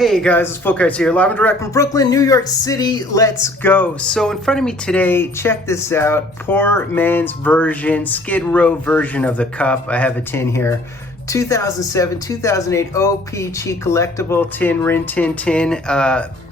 Hey guys, it's Fultoncards here, live and direct from Brooklyn, New York City. Let's go. So in front of me today, check this out. Poor man's version, Skid Row version of the cup. I have a tin here. 2007, 2008 O-Pee-Chee collectible tin, Rin Tin tin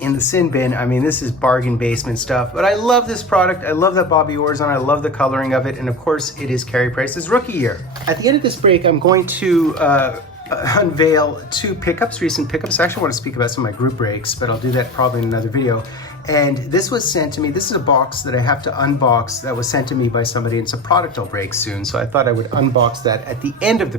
in the sin bin. I mean, this is bargain basement stuff, but I love this product. I love that Bobby Orr's on. I love the coloring of it, and of course, it is Carey Price's rookie year. At the end of this break, I'm going to unveil two pickups, recent pickups. I actually want to speak about some of my group breaks, but I'll do that probably in another video. And this was sent to me. This is a box that I have to unbox that was sent to me by somebody. It's a product I'll break soon, so I thought I would unbox that at the end of the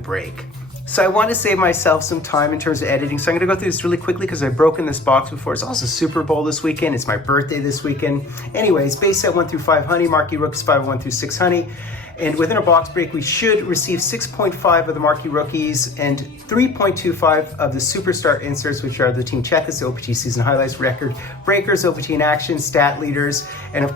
break. So I want to save myself some time in terms of editing, so I'm going to go through this really quickly because I've broken this box before. It's also Super Bowl this weekend. It's my birthday this weekend. Anyways, base set 1 through 5 honey, marquee rookies 501 through 6 honey. And within a box break, we should receive 6.5 of the marquee rookies and 3.25 of the superstar inserts, which are the team checklists, the O-Pee-Chee season highlights, record breakers, O-Pee-Chee in action, stat leaders, and of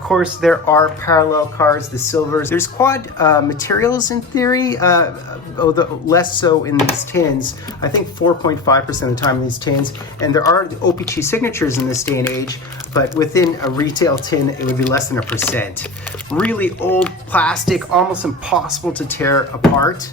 course there are parallel cards, the silvers. There's quad materials in theory, although less so in these tins. I think 4.5% of the time in these tins. And there are the O-Pee-Chee signatures in this day and age, but within a retail tin, it would be less than 1%. Really old plastic, almost impossible to tear apart.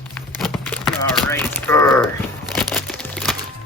All right.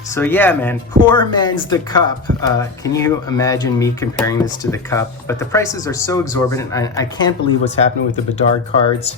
So yeah, man, poor man's the cup. Can you imagine me comparing this to the cup? But the prices are so exorbitant. I can't believe what's happening with the Bedard cards.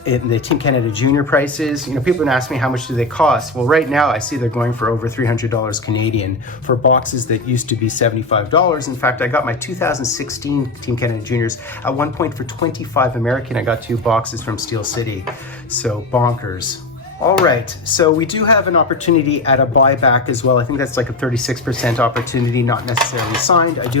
In the Team Canada Junior prices. You know, people have asked me how much do they cost. Well, right now I see they're going for over $300 Canadian for boxes that used to be $75. In fact, I got my 2016 Team Canada Juniors at one point for $25 American. I got 2 boxes from Steel City. So bonkers. All right, so we do have an opportunity at a buyback as well. I think that's like a 36% opportunity, not necessarily signed. I do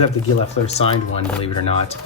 have the Guy Lafleur signed one, believe it or not.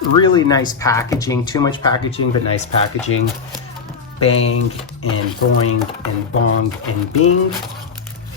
Really nice packaging, too much packaging, but nice packaging. Bang and boing and bong and bing.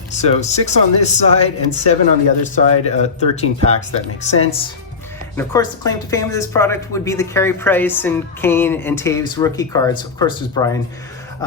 So 6 on this side and 7 on the other side, 13 packs, that makes sense. And of course, the claim to fame of this product would be the Carey Price and Kane and Taves rookie cards. Of course, there's Brian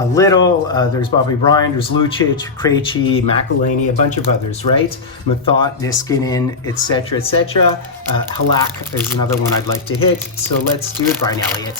Little, there's Bobby Bryant, there's Lucic, Krejci, McElhaney, a bunch of others, right? Mathot, Niskanen, etc., etc. Halak is another one I'd like to hit. So let's do it. Brian Elliott,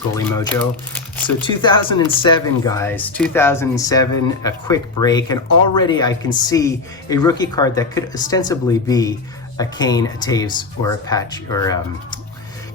goalie mojo. So 2007, guys, 2007, a quick break, and already I can see a rookie card that could ostensibly be a Kane, a Taves, or a Patch, or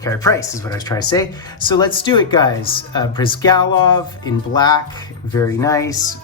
Carey Price is what I was trying to say. So let's do it, guys. Brizgalov in black, very nice.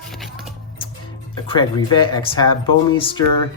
Craig Rivet, ex-Hab, Bouwmeester,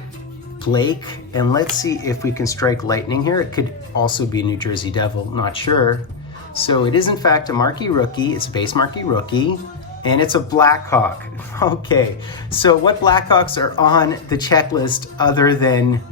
Blake, and let's see if we can strike lightning here. It could also be a New Jersey Devil, not sure. So it is in fact a marquee rookie. It's a base marquee rookie, and it's a Blackhawk. Okay, so what Blackhawks are on the checklist other than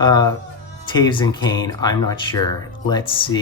Taves and Kane? I'm not sure. Let's see.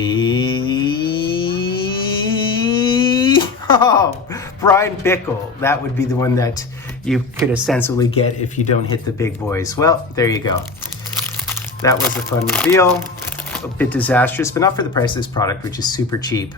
Oh, Brian Bickle. That would be the one that you could ostensibly get if you don't hit the big boys. Well, there you go. That was a fun reveal. A bit disastrous, but not for the price of this product, which is super cheap.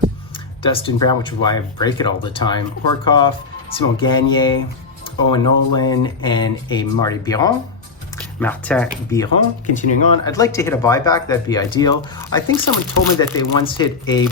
Dustin Brown, which is why I break it all the time. Horkoff, Simon Gagné, Owen Nolan, and a Marty Biron. Martin Biron. Continuing on, I'd like to hit a buyback. That'd be ideal. I think someone told me that they once hit a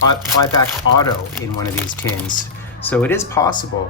buyback auto in one of these tins, so it is possible.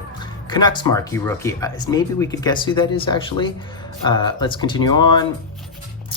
Canucks marquee rookie. Maybe we could guess who that is actually. Let's continue on.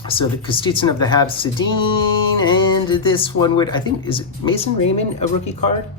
So the Kostitsyn of the Habs, Sedin, and this one would, I think, is it Mason Raymond a rookie card?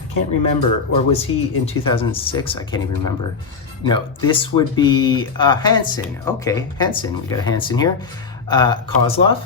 I can't remember, or was he in 2006? I can't even remember. No, this would be Hansen. Okay, Hansen. We got a Hansen here. Kozlov.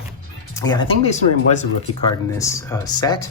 Yeah, I think Mason Raymond was a rookie card in this set.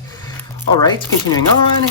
All right, continuing on.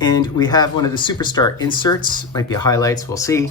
And we have one of the superstar inserts. Might be a highlights, we'll see.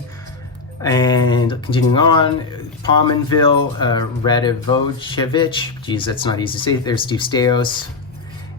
And continuing on, Pominville, Radivojevic. Geez, that's not easy to say. There's Steve Stais.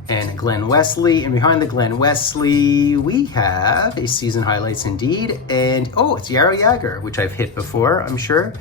And Glenn Wesley, and behind the Glenn Wesley, we have a season highlights indeed, and oh, it's Jaromir Jagr, which I've hit before, I'm sure.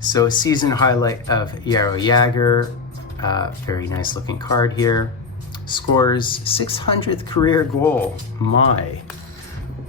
So a season highlight of Jaromir Jagr, very nice looking card here. Scores 600th career goal, my.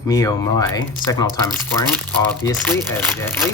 Me oh my. Second all-time in scoring, obviously, evidently.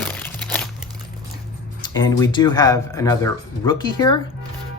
And we do have another rookie here.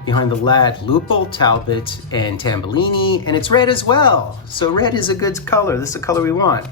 Behind the lad, Lupul, Talbot, and Tambellini, and it's red as well. So red is a good color. This is the color we want.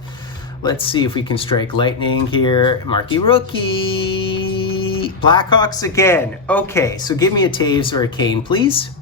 Let's see if we can strike lightning here. Marquee rookie. Blackhawks again. Okay, so give me a Taves or a Kane, please.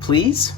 Please.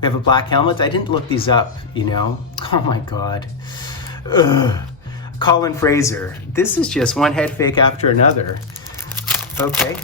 We have a black helmet. I didn't look these up, you know. Oh my God. Ugh. Colin Fraser. This is just one head fake after another. Okay.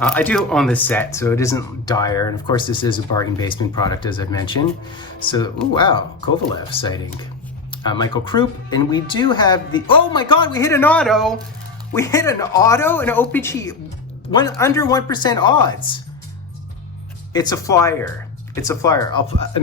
I do own this set, so it isn't dire. And of course, this is a bargain basement product, as I've mentioned. So, ooh, wow, Kovalev sighting. Michael Krupp, and we do have the, oh my God, we hit an auto. We hit an auto, an O-Pee-Chee, under 1% odds. It's a flyer. It's a flyer.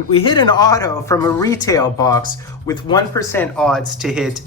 We hit an auto from a retail box with 1% odds to hit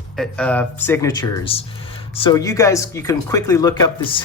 signatures. So you guys, you can quickly look up this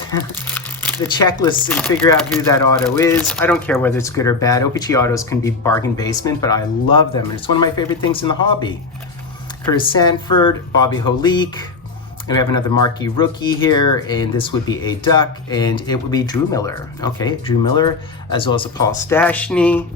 the checklists and figure out who that auto is. I don't care whether it's good or bad. O-Pee-Chee autos can be bargain basement, but I love them, and it's one of my favorite things in the hobby. Curtis Sanford, Bobby Holik, and we have another marquee rookie here, and this would be a Duck, and it would be Drew Miller. Okay, Drew Miller, as well as a Paul Stastny.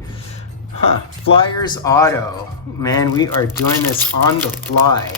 Huh, Flyers auto. Man, we are doing this on the fly.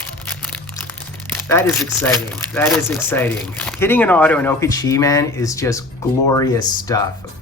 That is exciting. That is exciting. Hitting an auto in O-Pee-Chee, man, is just glorious stuff.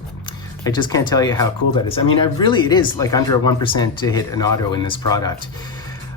I just can't tell you how cool that is. I mean, it is like under a 1% to hit an auto in this product.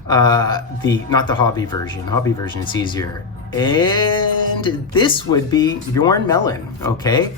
Not the hobby version. Hobby version is easier. And this would be Bjorn Mellon, okay?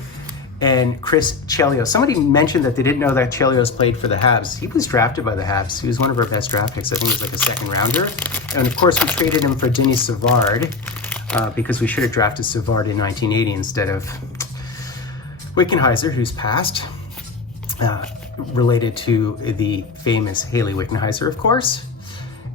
And Chris Chelios. Somebody mentioned that they didn't know that Chelios played for the Habs. He was drafted by the Habs. He was one of our best draft picks. I think he was like a second rounder. And of course, we traded him for Denis Savard because we should have drafted Savard in 1980 instead of Wickenheiser, who's passed, related to the famous Haley Wickenheiser, of course.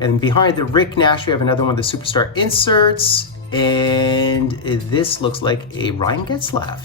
And behind the Rick Nash, we have another one of the Superstar inserts. And this looks like a Ryan Getzlaf.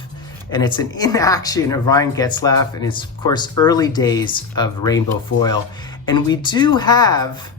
And it's an inaction of Ryan Getzlaf, and it's, of course, early days of Rainbow Foil. And we do have,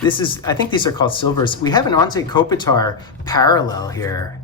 I think these are called silvers. We have an Ante Kopitar parallel here.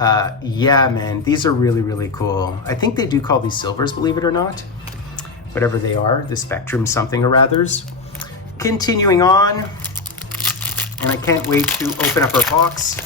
Yeah, man, these are really, really cool. I think they do call these silvers, believe it or not. Whatever they are, the Spectrum something or others. Continuing on, and I can't wait to open up our box.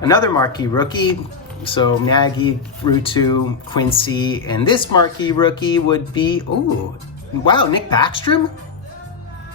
Another marquee rookie. So Nagy, Rutu, Quincy, and this marquee rookie would be, ooh, wow, Nick Backstrom?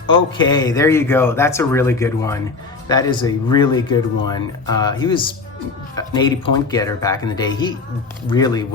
Okay, there you go. That's a really good one. That is a really good one. He was an 80-point getter back in the day. He really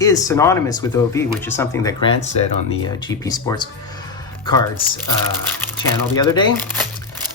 is synonymous with OV, which is something that Grant said on the GP Sports Cards channel the other day.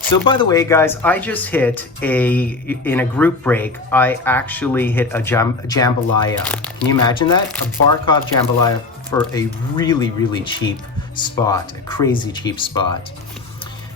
So by the way, guys, I just hit in a group break, I actually hit a jambalaya. Can you imagine that? A Barkov jambalaya for a really, really cheap spot, a crazy cheap spot.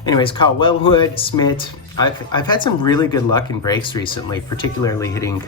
Anyways, Kyle Wellwood, Smith. I've had some really good luck in breaks recently, particularly hitting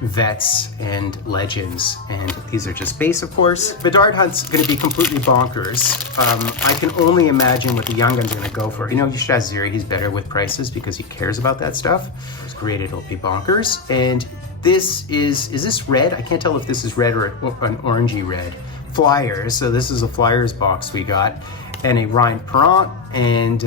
vets and legends, and these are just base, of course. Bedard Hunt's going to be completely bonkers. I can only imagine what the young gun's going to go for. You know, you should ask Ziri, he's better with prices because he cares about that stuff. It's great, it'll be bonkers. And this is this red? I can't tell if this is red or an orangey red. Flyers, so this is a Flyers box we got. And a Ryan Perrant and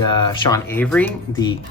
Sean Avery, the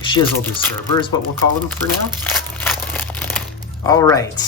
Shizzle Disturber is what we'll call them for now. All right.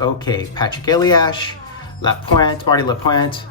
Okay, Patrick Eliash, Lapointe, Marty Lapointe,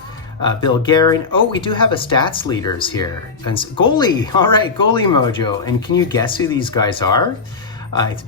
Bill Guerin. Oh, we do have a stats leaders here. And goalie, all right, goalie mojo. And can you guess who these guys are?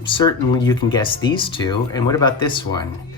Certainly you can guess these two. And what about this one?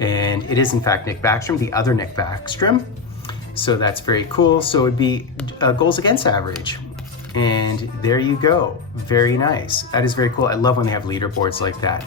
And it is in fact Nick Backstrom, the other Nick Backstrom. So that's very cool. So it'd be goals against average. And there you go. Very nice. That is very cool. I love when they have leaderboards like that.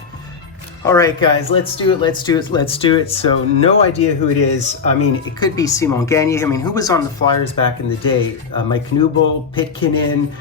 All right, guys, let's do it. So no idea who it is. I mean, it could be Simon Gagne. I mean, who was on the Flyers back in the day? Mike Knubel, Pitkinen,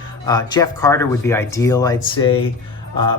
Jeff Carter would be ideal, I'd say.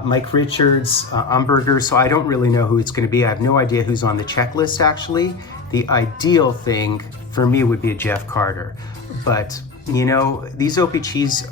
Mike Richards, Umberger. So I don't really know who it's going to be. I have no idea who's on the checklist, actually. The ideal thing for me would be a Jeff Carter, but you know, these O-Pee-Chee's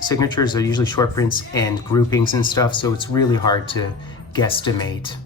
signatures are usually short prints and groupings and stuff, so it's really hard to guesstimate.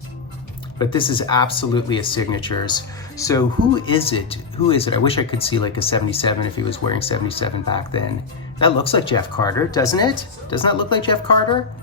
But this is absolutely a signatures. So who is it? Who is it? I wish I could see like a 77 if he was wearing 77 back then. That looks like Jeff Carter, doesn't it? Doesn't that look like Jeff Carter?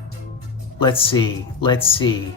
Let's see, let's see.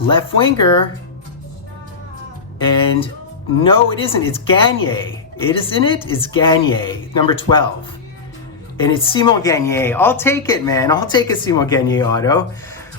Left winger. And no, it isn't, it's Gagne. It isn't it? It's Gagne, number 12. And it's Simon Gagne. I'll take it, man. I'll take a Simon Gagne auto.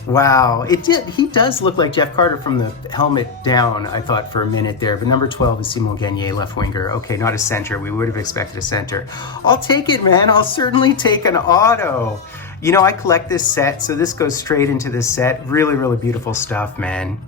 Wow, he does look like Jeff Carter from the helmet down, I thought for a minute there, but number 12 is Simon Gagne, left winger. Okay, not a center, we would have expected a center. I'll take it, man, I'll certainly take an auto. You know, I collect this set, so this goes straight into this set. Really, really beautiful stuff, man.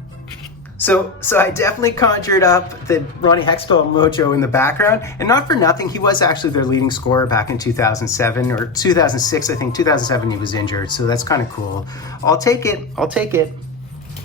So I definitely conjured up the Ronnie Hextall mojo in the background, and not for nothing, he was actually their leading scorer back in 2007 or 2006, I think. 2007 he was injured, so that's kind of cool. I'll take it, I'll take it.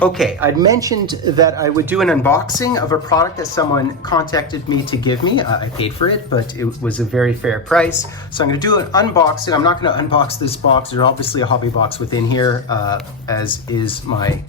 Okay, I'd mentioned that I would do an unboxing of a product that someone contacted me to give me. I paid for it, but it was a very fair price. So I'm gonna do an unboxing. I'm not gonna unbox this box. There's obviously a hobby box within here, as is my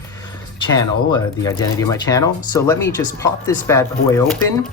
channel, the identity of my channel. So let me just pop this bad boy open,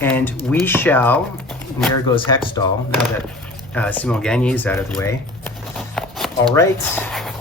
and we shall, and there goes Hextall, now that Simon Gagne is out of the way. All right,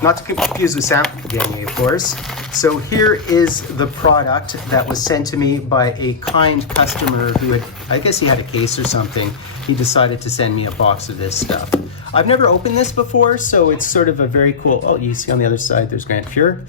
not to confuse with Sam Gagne, of course. So here is the product that was sent to me by a kind customer who had, I guess he had a case or something. He decided to send me a box of this stuff. I've never opened this before, so it's sort of a very cool, oh, you see on the other side, there's Grant Pure.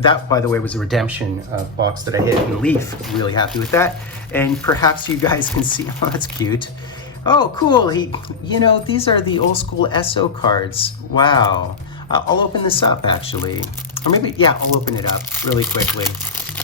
That, by the way, was a redemption box that I hit in Leaf. Really happy with that. And perhaps you guys can see, oh, that's cute. Oh, cool. You know, these are the old school SO cards. Wow. I'll open this up, actually. Or maybe, yeah, I'll open it up really quickly.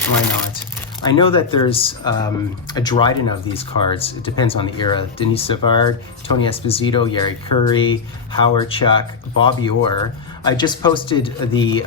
Why not? I know that there's a Dryden of these cards. It depends on the era. Denis Savard, Tony Esposito, Yari Curry, Howard Chuck, Bobby Orr. I just posted the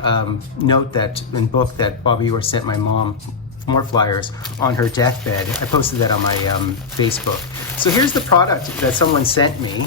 note and book that Bobby Orr sent my mom, more flyers, on her deathbed. I posted that on my Facebook. So here's the product that someone sent me,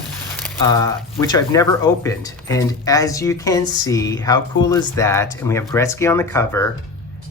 which I've never opened. And as you can see, how cool is that? And we have Gretzky on the cover.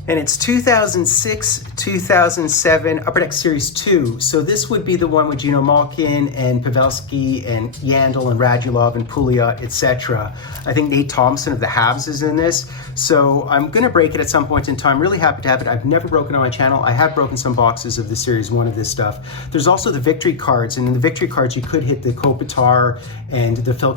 And it's 2006, 2007 Upper Deck Series 2. So this would be the one with Gino Malkin and Pavelski and Yandel and Radulov and Pouliot, etc. I think Nate Thompson of the Habs is in this. So I'm gonna break it at some point in time. Really happy to have it. I've never broken on my channel. I have broken some boxes of the Series 1 of this stuff. There's also the Victory cards, and in the Victory cards you could hit the Kopitar and the Phil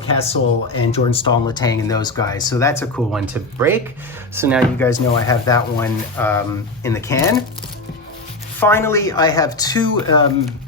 Kessel and Jordan Stahl Letang and those guys. So that's a cool one to break. So now you guys know I have that one in the can. Finally, I have two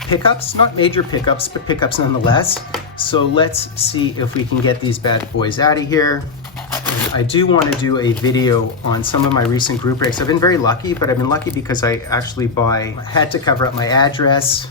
pickups, not major pickups, but pickups nonetheless. So let's see if we can get these bad boys out of here. And I do want to do a video on some of my recent group breaks. I've been very lucky, but I've been lucky because I actually had to cover up my address.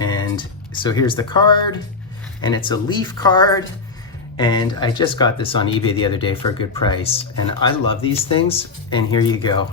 And so here's the card, and it's a Leaf card. And I just got this on eBay the other day for a good price. And I love these things, and here you go.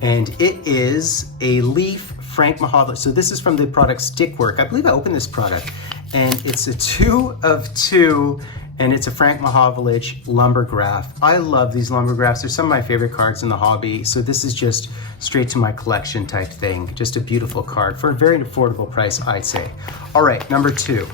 And it is a Leaf Frank Mahovlich. So this is from the product Stickwork. I believe I opened this product. And it's a 2 of 2, and it's a Frank Mahovlich Lumbergraph. I love these Lumbergraphs. They're some of my favorite cards in the hobby. So this is just straight to my collection type thing. Just a beautiful card for a very affordable price, I'd say. All right, number 2.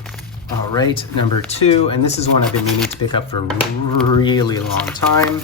All right, number 2, and this is one I've been meaning to pick up for a really long time.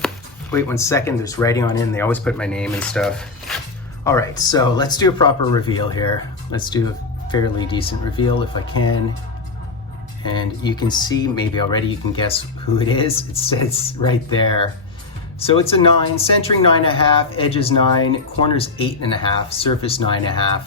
Wait 1 second, there's writing on it, and they always put my name and stuff. All right, so let's do a proper reveal here. Let's do a fairly decent reveal if I can. And you can see, maybe already you can guess who it is. It says right there. So it's a 9, centering 9.5, edges 9, corners 8.5, surface 9.5.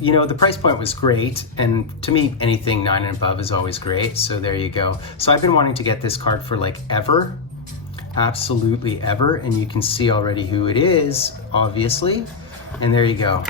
You know, the price point was great, and to me, anything 9 and above is always great, so there you go. So I've been wanting to get this card for like ever, absolutely ever, and you can see already who it is, obviously, and there you go.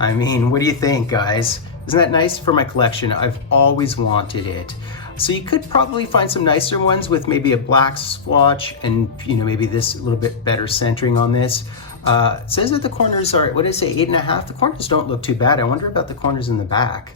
I mean, what do you think, guys? Isn't that nice for my collection? I've always wanted it. So you could probably find some nicer ones with maybe a black swatch and, you know, maybe this a little bit better centering on this. It says that the corners are, what did I say, 8.5? The corners don't look too bad. I wonder about the corners in the back.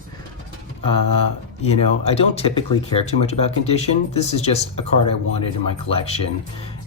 You know, I don't typically care too much about condition. This is just a card I wanted in my collection,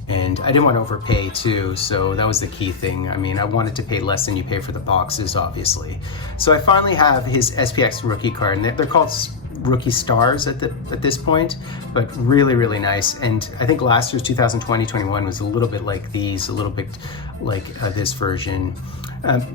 and I didn't want to overpay too, so that was the key thing. I mean, I wanted to pay less than you pay for the boxes, obviously. So I finally have his SPX rookie card, and they're called rookie stars at this point, but really, really nice. And I think last year's 2020-21 was a little bit like these, a little bit like this version.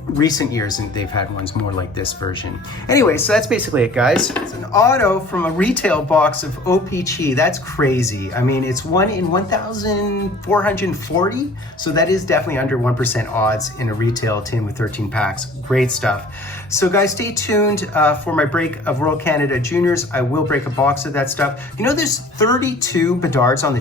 Recent years, and they've had ones more like this version. Anyway, so that's basically it, guys. It's an auto from a retail box of O-Pee-Chee. That's crazy. I mean, it's 1 in 1,440, so that is definitely under 1% odds in a retail tin with 13 packs. Great stuff. So guys, stay tuned for my break of World Canada Juniors. I will break a box of that stuff. You know, there's 32 Bedards on the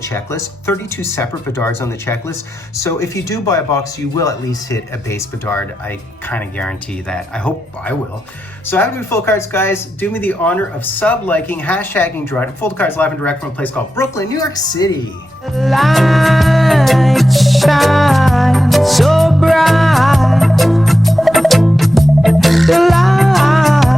checklist, 32 separate Bedards on the checklist. So if you do buy a box, you will at least hit a base Bedard. I kind of guarantee that. I hope I will. So I have to do full cards, guys. Do me the honor of sub-liking, hashtagging direct. Fultoncards live and direct from a place called Brooklyn, New York City. Light shine so bright.